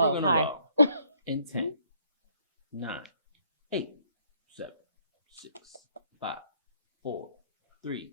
we're gonna roll. In 10, 9, 8, 7, 6, 5, 4, 3,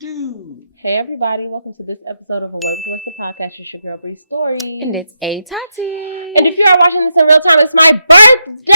2. Hey everybody, welcome to this episode of A Word with What's the Podcast. It's your girl Bree Story. And it's A Tati. And if you are watching this in real time, it's my birthday!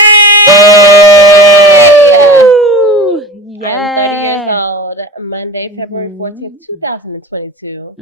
Yes. I'm 30 years old, Monday, February 14th, 2022.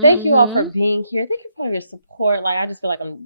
Thank you all for being here. Thank you for your support. Like, I just feel like I'm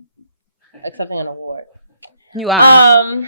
accepting an award. You are.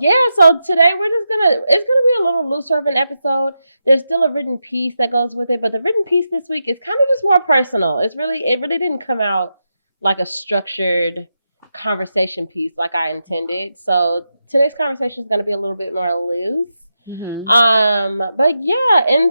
Yeah, so today it's gonna be a little looser of an episode. There's still a written piece that goes with it, but the written piece this week is kind of just more personal. It really didn't come out like a structured conversation piece like I intended. So today's conversation is gonna be a little bit more loose. But yeah, and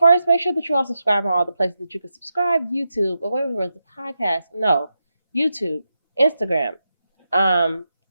first make sure that you all subscribe on all the places that you can subscribe. YouTube, or whatever it was, podcast. No, YouTube, Instagram,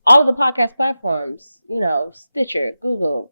all of the podcast platforms. You know, Stitcher, Google,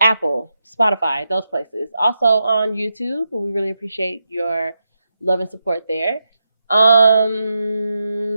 Apple, Spotify, those places. Also on YouTube, we really appreciate your love and support there.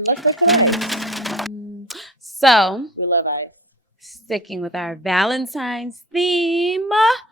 Let's go today. So We love ice. Sticking with our Valentine's theme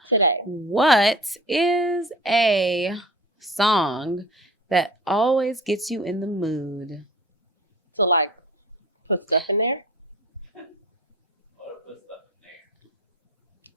Today. What is a song that always gets you in the mood? So like put stuff in there?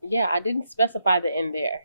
Yeah, I didn't specify the in there.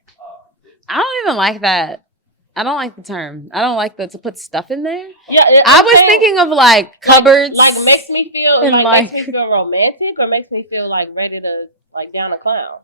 I don't even like that. I don't like the term. I don't like to put stuff in there. Yeah, I was thinking of like cupboards. Like makes me feel makes me feel romantic, or makes me feel like ready to like down a clown.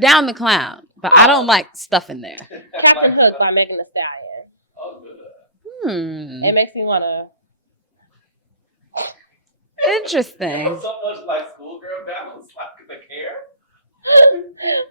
Down the clown, but I don't like stuff in there. Captain Hook by Megan Thee Stallion. Oh, good. It makes me wanna. Interesting. So much like schoolgirl balance, like the hair.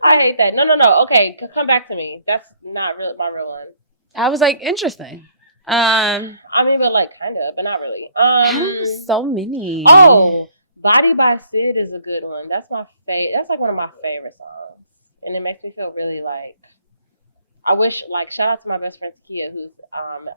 I hate that. No. Okay, come back to me. That's not real. My real one. I was like, interesting. I mean, but like kind of, but not really. I don't know, so many. Oh, Body by Sid is a good one. That's my That's like one of my favorite songs, and it makes me feel really like. I wish, like, shout out to my best friend Takia, who's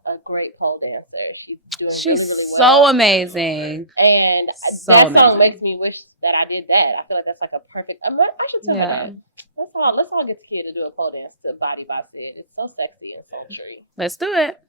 a great pole dancer. She's doing really, really well. So amazing. And that song makes me wish that I did that. I feel like that's like a perfect. I should tell her that. Let's all get Takia to do a pole dance to Body by Sid. It's so sexy and sultry. Let's do it.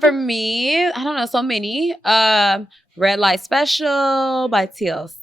For me, I don't know, so many. Red Light Special by TLC.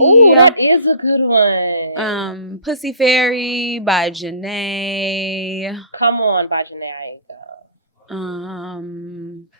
Oh, that is a good one. Pussy Fairy by Janae. Come on, by Janae. I ain't go.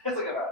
That's a good one.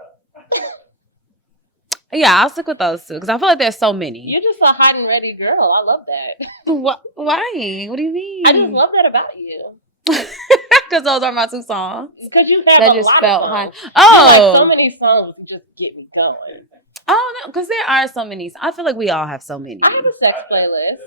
Yeah, I'll stick with those two because I feel like there's so many. You're just a hot and ready girl. I love that. What? Why? What do you mean? I just love that about you. Because those are my two songs. Because you have that a just lot felt of songs. Oh, like so many songs to just get me going. Oh no, because there are so many. I feel like we all have so many. I have a sex playlist.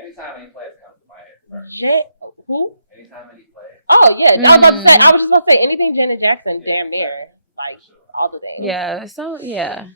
Anytime any place comes to my head first. Who? Anytime any place. Oh yeah, I was just about to say anything Janet Jackson. Damn near like all the things. Yeah. So yeah.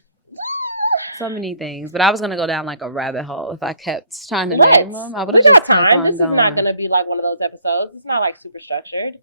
So many things, but I was gonna go down like a rabbit hole if I kept trying to name them. I would have just kept on going. This is not gonna be like one of those episodes. It's not like super structured.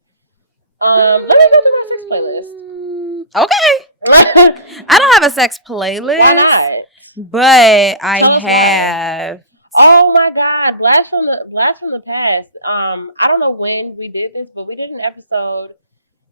Let me go through my sex playlist. Okay. I don't have a sex playlist. Why not? But I have. Oh my God! Blast from the past. I don't know when we did this, but we did an episode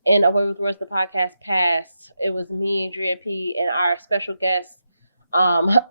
in A Way With Words, the podcast past. It was me, Drea P, and our special guest.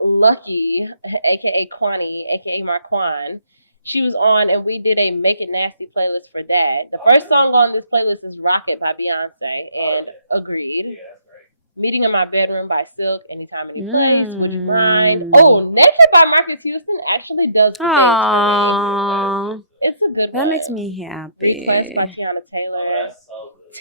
Lucky, aka Kwani, aka Marquand. She was on, and we did a Make It Nasty playlist for that. The first song on this playlist is Rocket by Beyonce, and agreed. Yeah, that's great. Meeting in My Bedroom by Silk, Anytime, Any Place, Would You Mind? Oh, Naked by Marcus Houston actually does. Aww. It's a good one. That makes me happy. Request by Tiana Taylor. Oh, that's so good.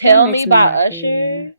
Tell Me by Usher.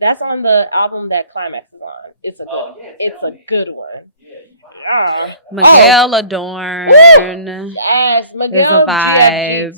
That's on the album that Climax is on. It's a good. It's a good one. Yeah. Miguel Adorn. Yes, Miguel. There's a vibe.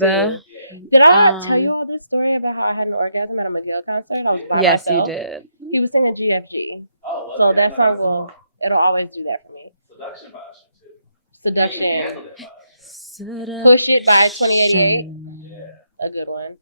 Did I not tell you all this story about how I had an orgasm at a Miguel concert? I was by yes, myself. you did. He was singing GFG. Oh, so that song it'll always do that for me. Seduction by Usher too. Seduction. Push It by 2088. Yeah. A good one.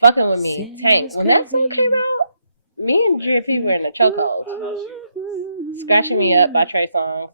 Fucking With Me. Tank. When that song came out, Me and GFP were in the chokehold. I know she Scratching Me Up by Trey Songz.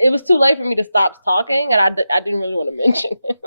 It was too late for me to stop talking, and I didn't really want to mention it.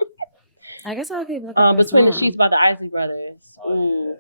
I guess I'll keep looking for Between the songs. Sheets by the Isley Brothers. Oh, Ooh.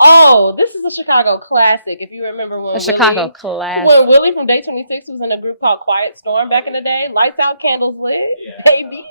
Oh, this is a Chicago classic. If you remember when A Chicago classic. when Willie from Day 26 was in a group called Quiet Storm back in the day, lights out, candles lit, Yeah. baby.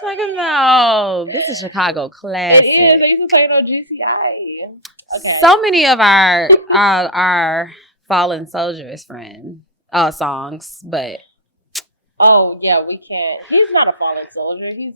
Talking about this is Chicago classic. It is. They used to play it on GCI. Okay. So many of our fallen soldiers friend songs, but Oh yeah, we can't. He's not a fallen soldier. He's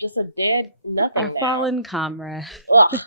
just a dead nothing. our now. fallen comrade. Ugh.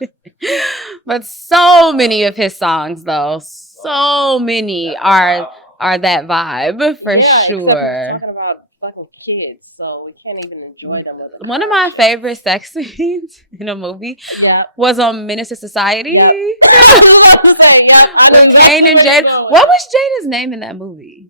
But so many of his songs, though, so many are that vibe for Yeah, except sure. we're talking about fucking kids, so we can't even enjoy them. With them. One of my favorite sex scenes in a movie Yeah. was on Menace to Society. Yep. I was about to say, yep, I know With Kane and exactly where Jada. you're going. What was Jada's name in that movie?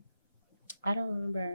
I don't remember.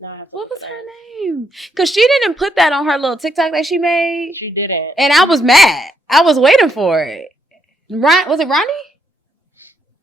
No, I have to What look was it her up. name? Because she didn't put that on her little TikTok that she made. She didn't. And I was mad. I was waiting for it. Was it Ronnie?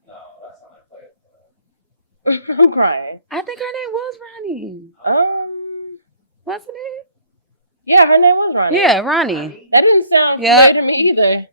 No, that's not a play. I'm crying. I think her name was Ronnie. Wasn't it? Yeah, her name was Ronnie. Yeah, Ronnie. That didn't sound Yep. familiar to me either.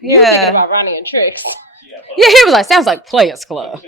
You were thinking Yeah. about Ronnie and Tricks. Yeah, Yeah, he was like, sounds like Players Club.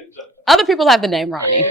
Other people have the name Ronnie.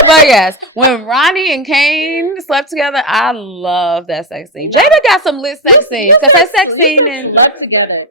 But yes, when Ronnie and Kane slept together, I love that sex scene. Jada got some lit sex scenes because her sex scene and Love together.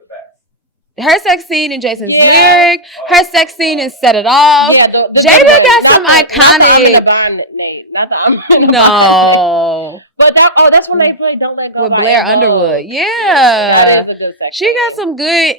her sex scene in Jason's Yeah. Lyric, her sex scene in Set It Off. Yeah, the Jada good got one. some Not the I'm in iconic. a Bond, Nate. Not the I'm in a Bond. No, But that's when they played Don't Let Go with by Blair Avo. Underwood. That Yeah, is a good sex she scene. got some good.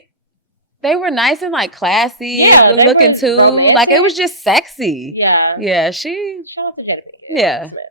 They were nice and like classy, Yeah, good they looking were too. romantic. Like it was just sexy. Yeah. Yeah, she. Shout out to Jada Pinkett. Yeah. Smith.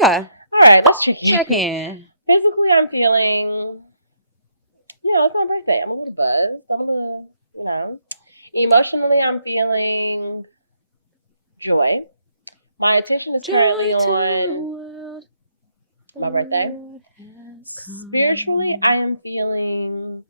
Okay, All right, that's tricky. check in. Physically, I'm feeling. It's my birthday. I'm a little buzzed. I'm a little, Emotionally, I'm feeling joy. My attention is currently Joy to the on world. my birthday. Lord has come. Spiritually, I am feeling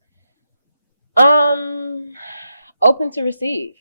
open to receive.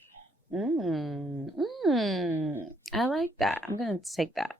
I like that. I'm gonna take that.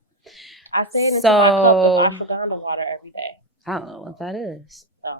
I say it into So- my cup of ashwagandha water every day. I don't know what that is. Oh.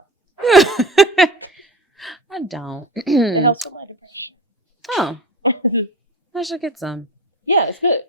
I don't. It helps with my depression. Oh, I should get some. Yeah, it's good.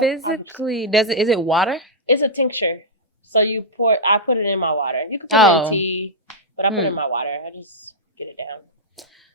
Physically, is it water? It's a tincture. So I put it in my water. You can put it in tea, but I put it in my water. I just get it down.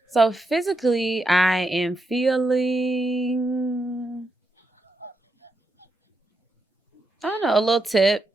So physically, I am feeling, I don't know, a little tip.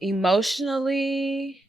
Emotionally,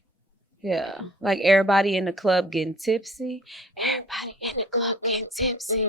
yeah, like everybody in the club getting tipsy. Everybody in the club getting tipsy.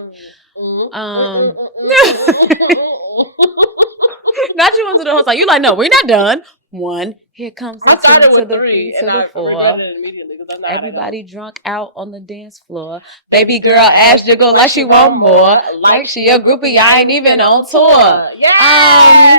Not you into the whole time. You like, no, we're not done. 1, here comes the I 2 started to with the 3, 3 to and the I 4. regretted it immediately because I'm not. Everybody drunk out on the dance floor. Baby girl ass jiggle like she want more. Like she a groupie, I ain't even on tour. Yeah.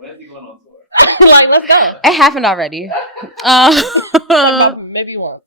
When's he going on tour? Like, let's go. It happened already. Maybe once.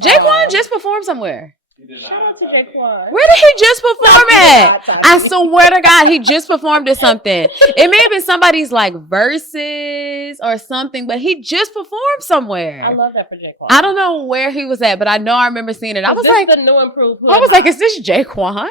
Jaquan just performed somewhere. He did Shout not out to have Jaquan. Where did he just perform at? I swear to God, he just performed at something. It may have been somebody's like verses or something, but he just performed somewhere. I love that for Jaquan. I don't know where he was at, but I know I remember seeing it. I was This like, is the new improved hood. I was like, is this Jaquan?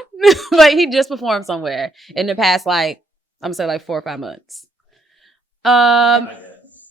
But he just performed somewhere in the past, like, I'm gonna say like 4 or 5 months. I guess.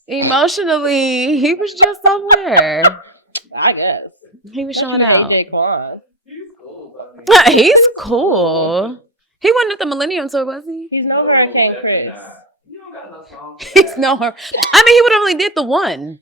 Emotionally, he was just somewhere. I guess. He was showing Don't you out. hate Jaquan. He's cool. I mean, He's cool. He wasn't at the Millennium Tour, was he? He's no Hurricane definitely Chris. not. You don't got enough songs. for He's that. no her. I mean, he would only did the one.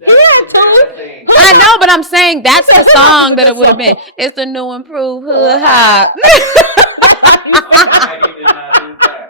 That's Yeah, the totally. bad thing. I know, but I'm saying that's the song that it would have been. It's the new improved hood hop. I did not do that.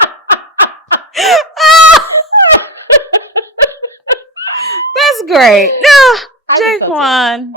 That's great. No, I think so, too. Jaquan.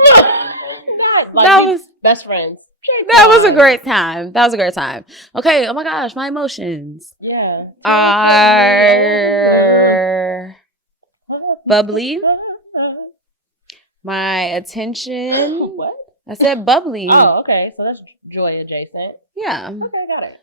God, like, That we was best friends. That was a great time. That was a great time. Okay. Oh my gosh, my emotions Yeah. are bubbly. My attention. What? I said bubbly. Oh, okay. So that's joy adjacent. Yeah. Okay, got it.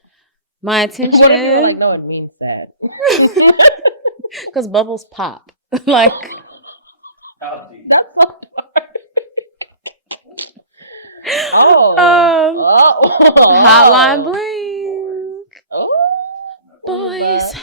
My What if you were attention. like, no, it means that. Because bubbles pop. Like. How deep? That's so dark. Oh. Hotline bling. Oh. Boys.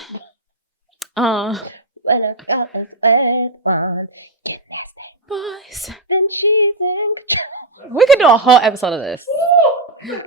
When a girl is wet one, get nasty. Boys. Then she's in control. We could do a whole episode of this.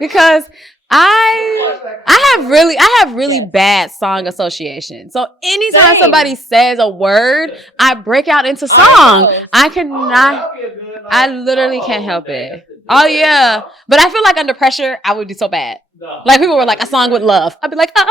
Because I have really bad song association. So anytime Same. somebody says a word, I break out into song. I cannot. I literally can't help it. Oh yeah, but I feel like under pressure, I would do so bad. No. Like people were like a song with love. I'd be like, like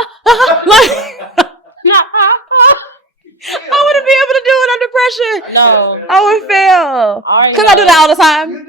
I wouldn't be able to do it under pressure. No. I would fail because I do that all the time.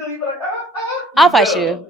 I'll fight you.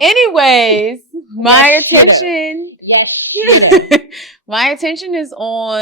Anyways, my attention. Yes, shit. My attention is on.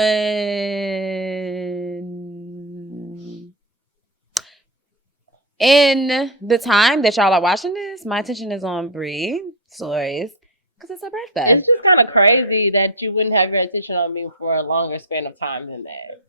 In the time that y'all are watching this, my attention is on BRI stories because it's her birthday. It's just kind of crazy that you wouldn't have your attention on me for a longer span of time than that.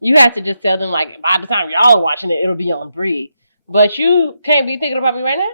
You have to just tell them, like, by the time y'all are watching it, it'll be on BRI. But you can't be thinking about me right now?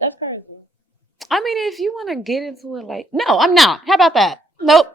That's crazy. I mean, if you want to get into it, like, no, I'm not. How about that? Nope.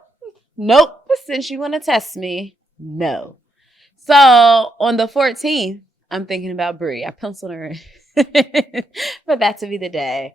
Since you want to test me, no. So on the 14th, I'm thinking about BRI. I penciled her in for that to be the day.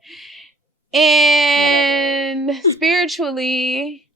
And spiritually,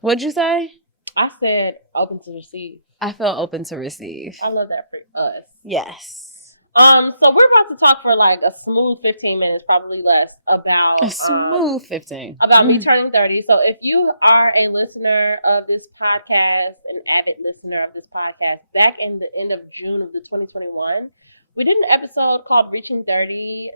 what'd you say? I said open to receive. I feel open to receive. I love that for us. Yes. So we're about to talk for like a smooth 15 minutes, probably less, about A smooth 15. About me turning 30. So if you are a listener of this podcast, an avid listener of this podcast, back in the end of June of the 2021, we did an episode called Reaching 30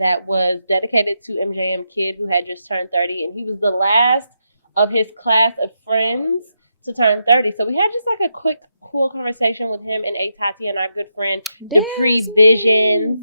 that was dedicated to MJM Kid, who had just turned 30, and he was the last of his class of friends to turn 30. So we had just like a quick, cool conversation with him and Tati and our good friend Dupree Visions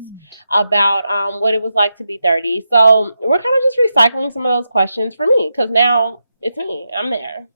about what it was like to be 30. So we're kind of just recycling some of those questions for me because now it's me. I'm there.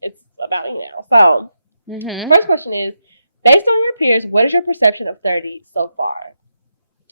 It's about me now. So first question is, based on your peers, what is your perception of 30 so far?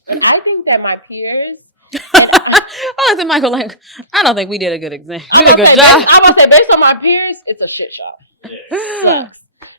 And I think that my peers... I looked at Michael like, I don't think we did a good exam. We did a good job. I'm going to say, based on my peers, it's a shit show. Yeah.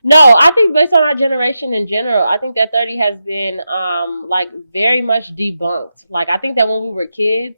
No, I think based on our generation in general, I think that 30 has been like very much debunked. Like I think that when we were kids,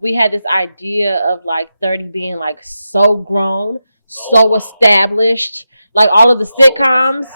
we had this idea of like 30 being like so grown, so established. Like all of the sitcoms,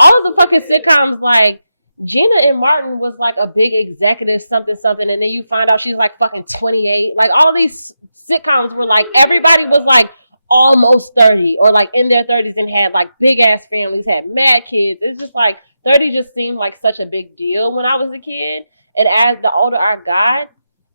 all of the fucking sitcoms, like Gina and Martin was like a big executive something, and then you find out she's like fucking 28. Like all these sitcoms were like, everybody was like almost 30 or like in their 30s and had like big ass families, had mad kids. It's just like 30 just seemed like such a big deal when I was a kid. And as the older I got,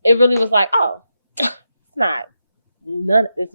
it really was like, oh, it's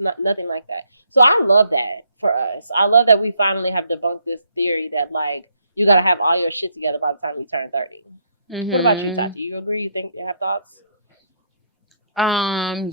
nothing like that. So I love that for us. I love that we finally have debunked this theory that like you gotta have all your shit together by the time you turn 30. What about you, Tati? Do you agree? You think you have thoughts?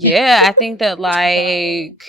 Yeah, I think that like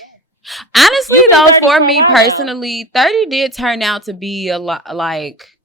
honestly though, for me personally, 30 did turn out to be a lot. Like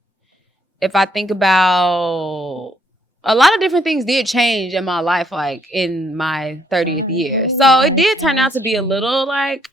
if I think about a lot of different things did change in my life, like in my 30th year. So it did turn out to be a little like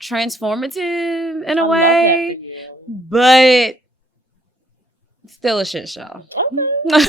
transformative in a way, but still a shit show. Okay.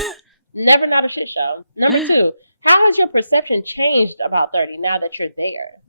Never not a shit show. Number 2, how has your perception changed about 30 now that you're there?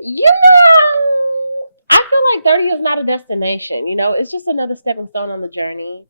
You know, I feel like 30 is not a destination. You know, it's just another stepping stone on the journey.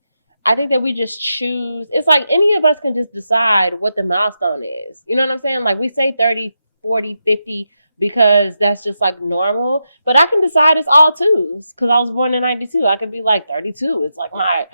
I think that we just choose. It's like any of us can just decide what the milestone is. You know what I'm saying? Like we say 30, 40, 50 because that's just like normal. But I can decide it's all twos because I was born in 92. I could be like 32. It's like my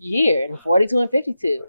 year, and 42 and 52.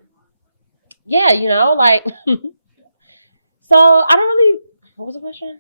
Yeah, you know, like, so I don't really What was the question?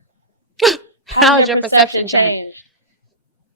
How's your perception changed?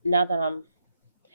Now that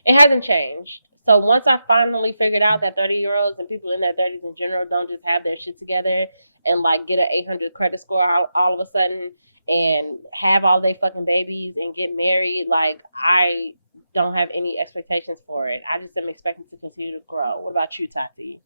it hasn't changed. So once I finally figured out that 30-year-olds and people in their 30s in general don't just have their shit together and like get an 800 credit score all of a sudden and have all their fucking babies and get married, like I don't have any expectations for it. I just am expecting to continue to grow. What about you, Tati?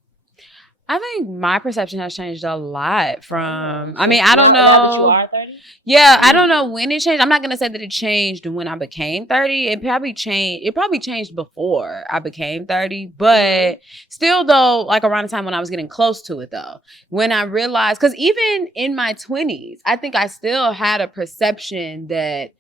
I think my perception has changed a lot from, I mean, I don't know. Now that you are 30? Yeah, I don't know when it changed. I'm not going to say that it changed when I became 30. It probably changed before I became 30. But still, though, like around the time when I was getting close to it, though, when I realized, because even in my 20s, I think I still had a perception that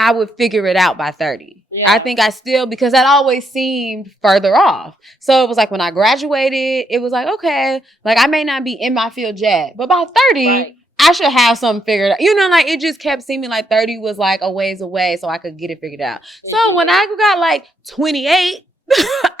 I would figure it out by 30. Yeah. I think I still, because that always seemed further off. So it was like when I graduated, it was like, okay, like I may not be in my field yet, but by 30, right, I should have something figured out. You know, like it just kept seeming like 30 was like a ways away so I could get it figured out. Mm-hmm. So when I got like 28,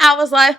I was like,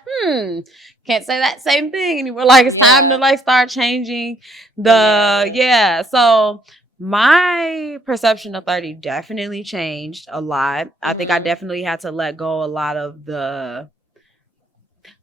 can't say that same thing anymore. Like it's time to like start changing So my perception of 30 definitely changed a lot. I think I definitely had to let go a lot of the,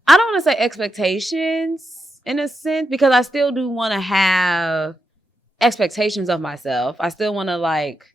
I don't want to say expectations in a sense, because I still do want to have expectations of myself. I still want to like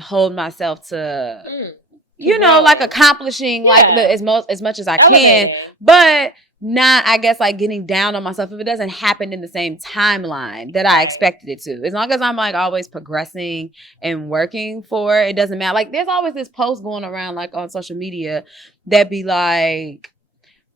hold myself to, you know, like accomplishing like as much as I can, but not, I guess, like getting down on myself if it doesn't happen in the same timeline that I expected it to. As long as I'm like always progressing and working for it, it doesn't matter. Like there's always this post going around like on social media that be like,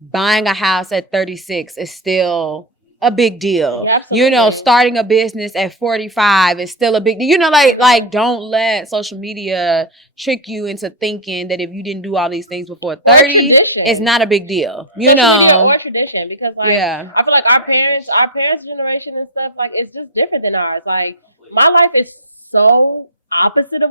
buying a house at 36 is still a big deal. Yeah, you know, starting a business at 45 is still a big deal. You know, like don't let social media trick you into thinking that if you didn't do all these things before 30, it's not a big deal. You know, media or tradition, because like I feel like our parents' generation and stuff, like it's just different than ours. Like my life is so opposite of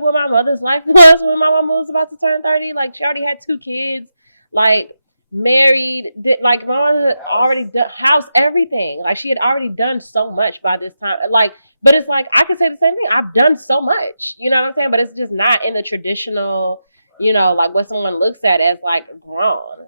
what my mother's life was when my mom was about to turn 30. Like she already had 2 kids, like married, like my mother had already done house, everything. Like she had already done so much by this time. Like, but it's like I could say the same thing. I've done so much, you know what I'm saying? But it's just not in the traditional, you know, like what someone looks at as like grown,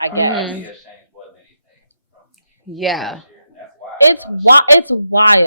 I guess. Yeah. It's wild.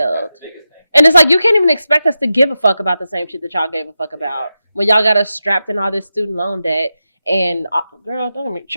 And it's like you can't even expect us to give a fuck about the same shit that y'all gave a fuck about when y'all got us strapped in all this student loan debt. And girl, don't get me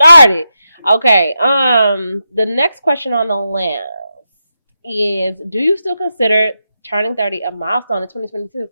started. Okay. The next question on the list is: do you still consider turning 30 a milestone in 2022?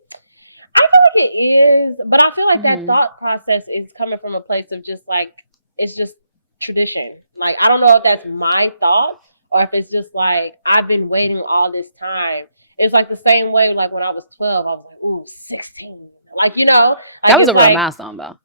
I feel like it is, but I feel like that thought process is coming from a place of just like it's just tradition. Like I don't know if that's my thought or if it's just like I've been waiting all this time. It's like the same way like when I was 12, I was like, ooh, 16. Like, you know. Like, that was a real milestone, though.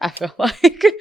I feel like.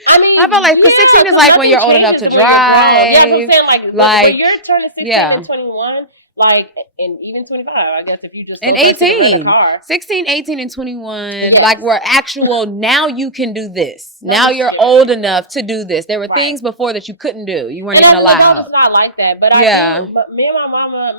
I mean, I feel like because 16 is like when you're old enough to drive. Yeah, that's what I'm saying. Like when you're turning 16 and 21, like, and even 25, I guess, if you just and 18, 16, 18, and 21, like we're actual. Now you can do this. Now you're old enough to do this. There were things before that you couldn't do. You weren't even allowed. I was not like that, but but me and my mama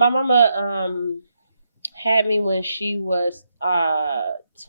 had me when she was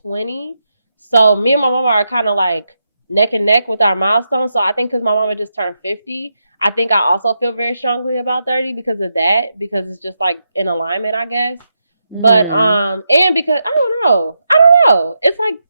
20. So me and my mama are kind of like neck and neck with our milestones. So I think because my mama just turned 50, I think I also feel very strongly about 30 because of that, because it's just like in alignment, I guess. But and because I don't know. It's like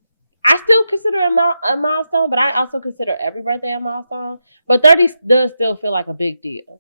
I still consider a milestone, but I also consider every birthday a milestone. But 30 does still feel like a big deal.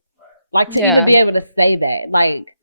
Like to even be able to say that, like.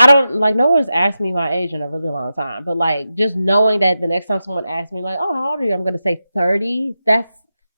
I don't, like, no one's asked me my age in a really long time, but, like, just knowing that the next time someone asks me, like, oh, how old are you? I'm going to say 30. That's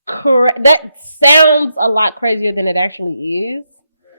correct. That sounds a lot crazier than it actually is.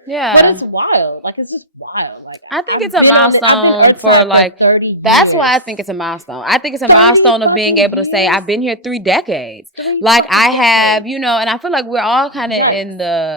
Yeah. But it's wild. Like, it's just wild. Like, I think it's a milestone for like 30 years. That's why I think it's a milestone. I think it's a milestone of being able to say, I've been here 3 decades. Like I have, you know, and I feel like we're all kind of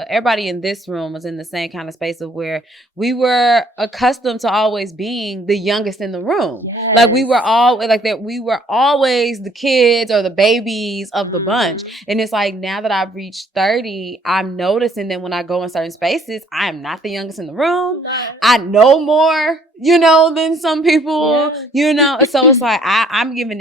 everybody in this room was in the same kind of space of where we were accustomed to always being the youngest in the room. Yes. Like we were all like that. We were always the kids or the babies of the bunch. And it's like now that I've reached 30, I'm noticing that when I go in certain spaces, I am not the youngest in the room. Nah. I know more, than some people, Yeah. So it's like, I'm giving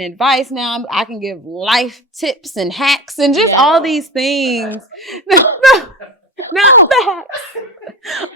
advice now. I can give life tips and hacks and just Yeah. all these things. Not the hacks.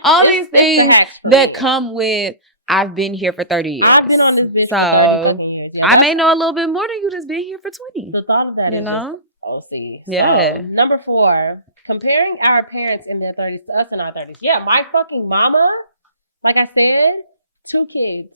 All these It's the things hacks for that me. come with, I've been here for 30 years. I've been on this bitch for 30 So fucking years. Yeah, I may know a little bit more than you just been here for 20. the thought of that You is know? just OC. Yeah. So, number 4, comparing our parents in their 30s to us in our 30s. Yeah, my fucking mama, like I said, 2 kids.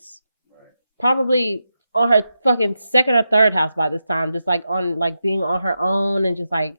Right. Probably on her fucking second or third house by this time. Just like on, like being on her own and just like,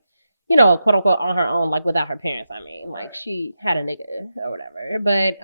quote unquote on her own, like without her parents. I mean, like she had a nigga or whatever. But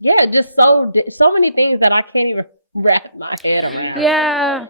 yeah, just so many things that I can't even wrap my head around. Yeah.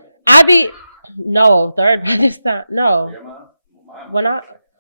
No, third by this time. No. Your mom? My When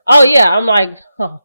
oh yeah, I'm like, oh.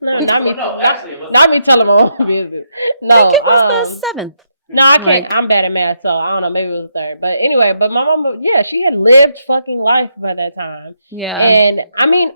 No, not me. No, actually, it was Not me telling my own business. No, I think it was the 7th. No, I can't. Like- I'm bad at math, so I don't know. Maybe it was third. But anyway, but my mama, yeah, she had lived fucking life by that time. Yeah. And I mean,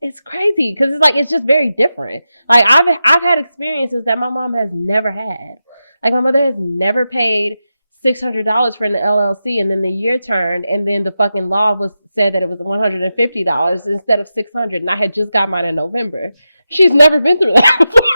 it's crazy because it's like, it's just very different. Like I've had experiences that my mom has never had. Like my mother has never paid $600 for an LLC, and then the year turned, and then the fucking law said that it was $150 instead of $600, and I had just got mine in November. She's never been through that before.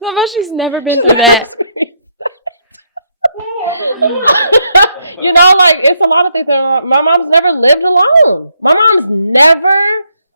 No, she's never been through that. Like it's a lot of things. My mom's never lived alone. My mom's never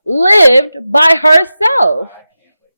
lived by herself.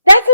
That's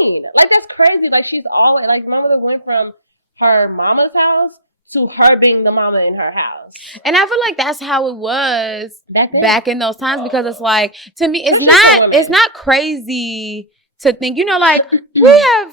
insane. Like that's crazy. Like she's always like my mother went from her mama's house to her being the mama in her house. And I feel like that's how it was back in those times, because it's like, to me, it's not crazy to think, like we have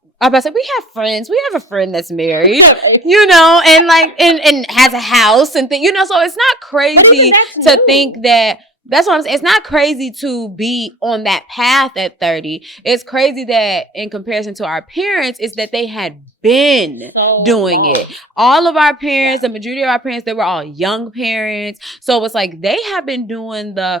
we have friends. We have a friend that's married, and like and has a house and so it's not crazy to think that. That's what I'm saying. It's not crazy to be on that path at 30. It's crazy that in comparison to our parents, is that they had been doing it. All of our parents, the majority of our parents, they were all young parents. So it's like they have been doing the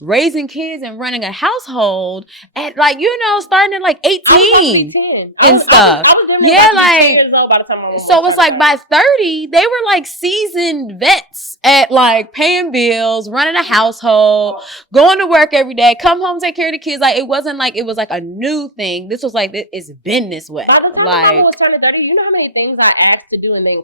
raising kids and running a household at like, starting at like 18 and stuff. I was like 10 years old by the time I was so it's like by 30, they were like seasoned vets at like paying bills, running a household, going to work every day, come home, take care of the kids. Like it wasn't like it was like a new thing. This was like it's been this way. By the time I was turning 30, you know how many things I asked to do and then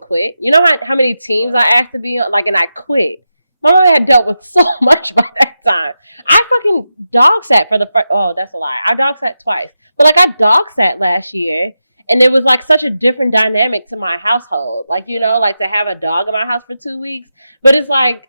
quit? You know how many teams I asked to be on, like, and I quit? My mom had dealt with so much by that time. I fucking dog sat for the first, that's a lie. I dog sat twice. But like I dog sat last year, and it was like such a different dynamic to my household. Like, like to have a dog in my house for 2 weeks. But it's like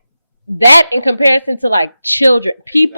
that in comparison to like children, two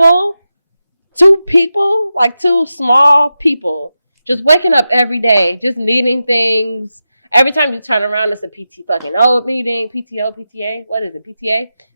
small people, just waking up every day, just needing things. Every time you turn around, it's a PTO meeting, what is it,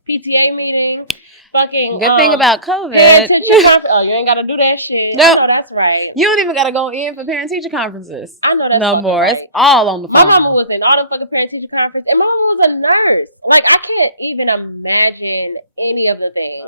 PTA meeting, fucking. Good thing about COVID. You ain't got to do that shit. No, I know that's right. You don't even got to go in for parent-teacher conferences. I know that's no more. Right. It's all on the phone. My mama was in all the fucking parent-teacher conferences, and my mama was a nurse. Like, I can't even imagine any of the things.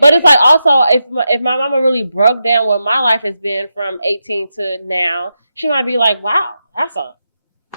But it's like, also, if my mama really broke down what my life has been from 18 to now, she might be like, wow, that's a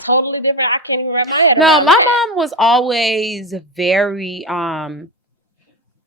totally different. I can't even wrap my head around my that. mom was always very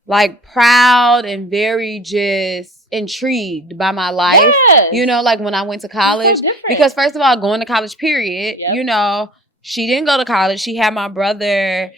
like proud and very just intrigued by my life. Yes. Like when I went to college. So because first of all, going to college, period, Yep. She didn't go to college. She had my brother,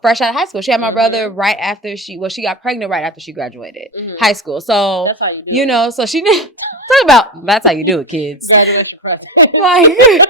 fresh out of high school. She had my brother right after she got pregnant right after she graduated high school. So, that's how you do it. So she didn't talk about, that's how you do it, kids. Graduation present. Like,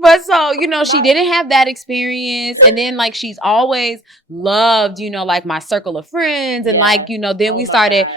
but so, she didn't have that experience. And then like, she's always loved, like my circle of friends. And like, then we started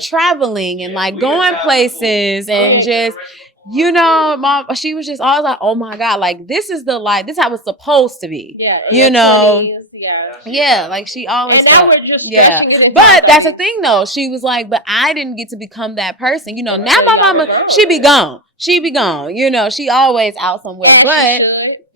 traveling and like going places and just, mom, she was just always like, oh my God, like this is the life, this is how it's supposed to be. Yeah. 20s, yeah. Yeah. Like she always. And now we're just stretching it. But that's the thing though. She was like, but I didn't get to become that person. Now my mama, she be gone. She be gone. She always out somewhere. But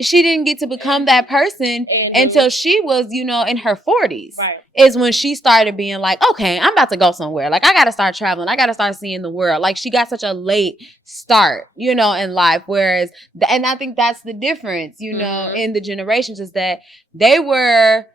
she didn't get to become that person until she was, you know, in her 40s. Right. Is when she started being like, okay, I'm about to go somewhere. Like, I got to start traveling. I got to start seeing the world. Like, she got such a late start, you know, in life. Whereas, and I think that's the difference, you know, in the generations, is that they were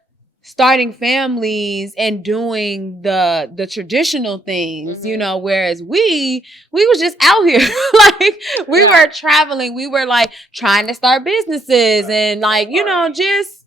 starting families and doing the traditional things, you know, whereas we was just out here. Like, we were traveling, we were like trying to start businesses and like, you know, just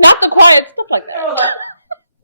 not the quiet stuff like that.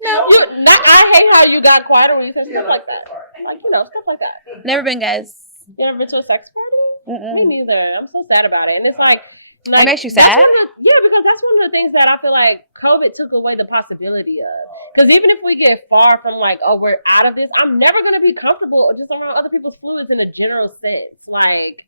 No, I hate how you got quieter when you said stuff like that. Like, you know, stuff like that. Never been, guys. You ever been to a sex party? Me neither. I'm so sad about it. And it's like that makes you sad? Because that's one of the things that I feel like COVID took away the possibility of. Because even if we get far from like, oh, we're out of this, I'm never going to be comfortable just around other people's fluids in a general sense. Like,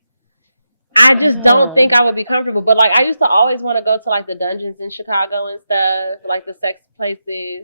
I just don't think I would be comfortable. But like, I used to always want to go to like the dungeons in Chicago and stuff, like the sex places.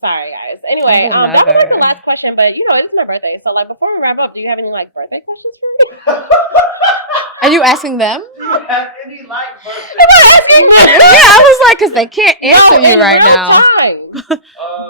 Sorry, guys. Anyway, that was like the last question, but you know, it's my birthday. So like, before we wrap up, do you have any like birthday questions for me? Are you asking them? Do you have any like birthday? Am I asking them? Yeah, I was like, because they can't answer you right now.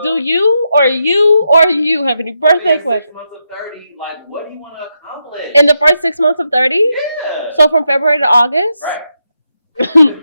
Do you have any birthday questions? 6 months of 30, like, what do you want to accomplish? In the first 6 months of 30? Yeah. So from February to August? Right.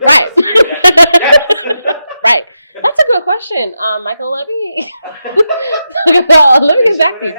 Right. Yes. Right. That's a good question, Michael Levy. Let me get back to you.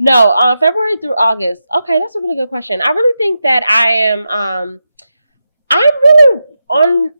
No, February through August. Okay, that's a really good question. I really think that I'm really on,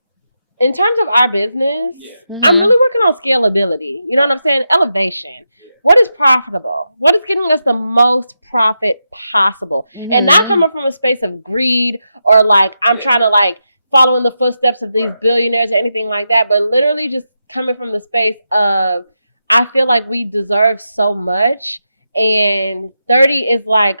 in terms of our business, I'm really working on scalability. You know what I'm saying? Elevation. Yeah. What is profitable? What is getting us the most profit possible? And not coming from a space of greed or like, I'm trying to like, follow in the footsteps of these billionaires or anything like that, but literally just coming from the space of, I feel like we deserve so much, and 30 is like,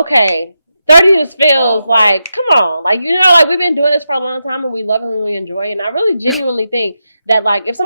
okay, 30 just feels like, come on, like, you know, like we've been doing this for a long time and we love it and we enjoy it, and I really genuinely think that like, if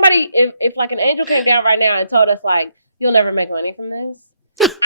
like an angel came down right now and told us like, you'll never make money from this,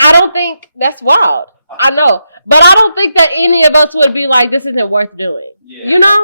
I don't think that's wild. I know, but I don't think that any of us would be like, this isn't worth doing. Yeah. You know?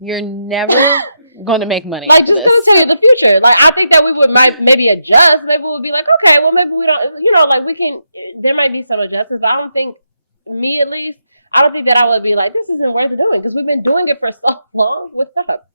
You're never going to make money like, for just this. tell you the future. Like, I think that we would maybe adjust. Maybe we'll be like, okay, well, maybe we don't, you know, like we can, there might be some adjustments, but I don't think, me at least, I don't think that I would be like, this isn't worth doing, because we've been doing it for so long. What's up?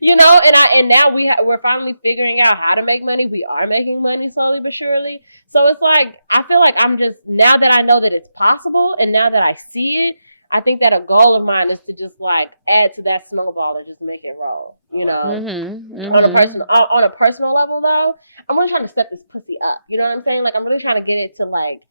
You know, and now we're finally figuring out how to make money. We are making money slowly but surely. So it's like, I feel like I'm just, now that I know that it's possible and now that I see it, I think that a goal of mine is to just like add to that snowball and just make it roll. You know, on a personal level though, I'm really trying to step this pussy up. You know what I'm saying? Like, I'm really trying to get it to like,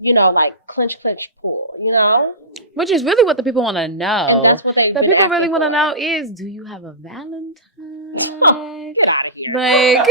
you know, like clinch, pull, you know? Which is really what the people want to know. And that's what the people really want to know is, do you have a Valentine? Oh, get out of here. Like,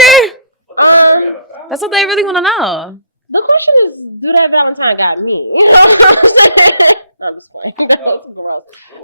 that's what they really want to know. The question is, do that Valentine got me? You know what I'm saying? I'm just playing.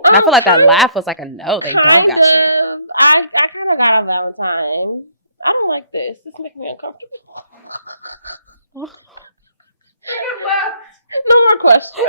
I feel like that laugh was like a no, they don't got you. I kind of got a Valentine. I don't like this. This makes me uncomfortable. No more questions.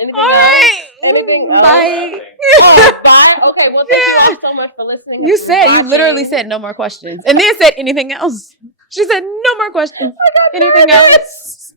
Anything all right. else? Anything else? Bye. Oh, bye. Okay. Well, thank you all so much for listening. You literally said no more questions, and then said anything else. She said no more questions. Anything else?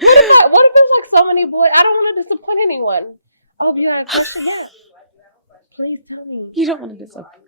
What if it's like so many boys? I don't want to disappoint anyone. I hope you had a question. Yeah. Please tell me. You don't want to disappoint.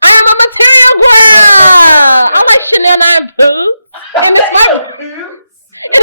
I am a material girl. I'm like Chanel Boots. And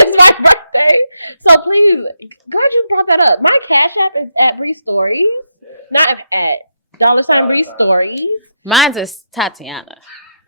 it's my birthday. So please, glad you brought that up. My Cash App is at BRI Stories. Not at $$ BRI Stories. Mine's is Tatiana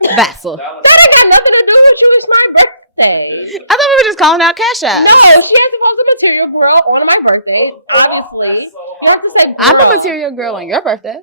Bassel. That ain't got nothing to do with you. It's my birthday. I thought we were just calling out Cash App. No, she has to post a material girl on my birthday, obviously. You have to say girl. I'm a material girl on your birthday.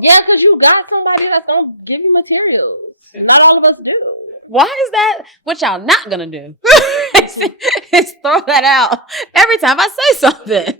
Yeah, because you got somebody that's going to give you materials. Not all of us do. Why is that what y'all not going to do? It's throw that out every time I say something.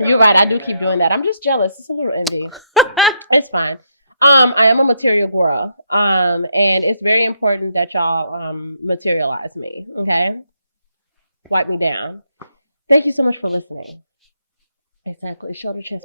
You're right. I do keep doing that. I'm just jealous. It's a little envy. It's fine. I am a material girl. And it's very important that y'all materialize me. Okay, wipe me down. Thank you so much for listening. Exactly, shoulder chest,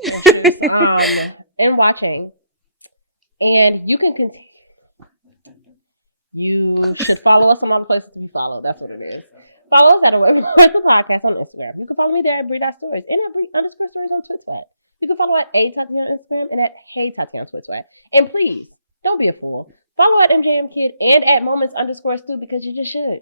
and watching. And you can continue. You should follow us on all the places to be followed. That's what it is. Follow us at Away from the Podcast on Instagram. You can follow me there at BRI.stories and at BRI_stories on Twitter. You can follow at A_Tati on Instagram and at Hey_Tati on Twitter. And please, don't be a fool. Follow at MJMKid and at moments_stu because you just should.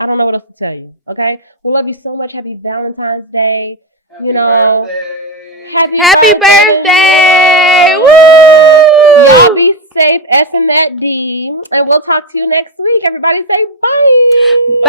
I don't know what else to tell you. Okay? We love you so much. Happy Valentine's Day. Happy birthday. Happy birthday! Woo! Y'all be safe, S and that D. And we'll talk to you next week. Everybody say bye.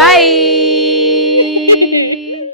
Bye.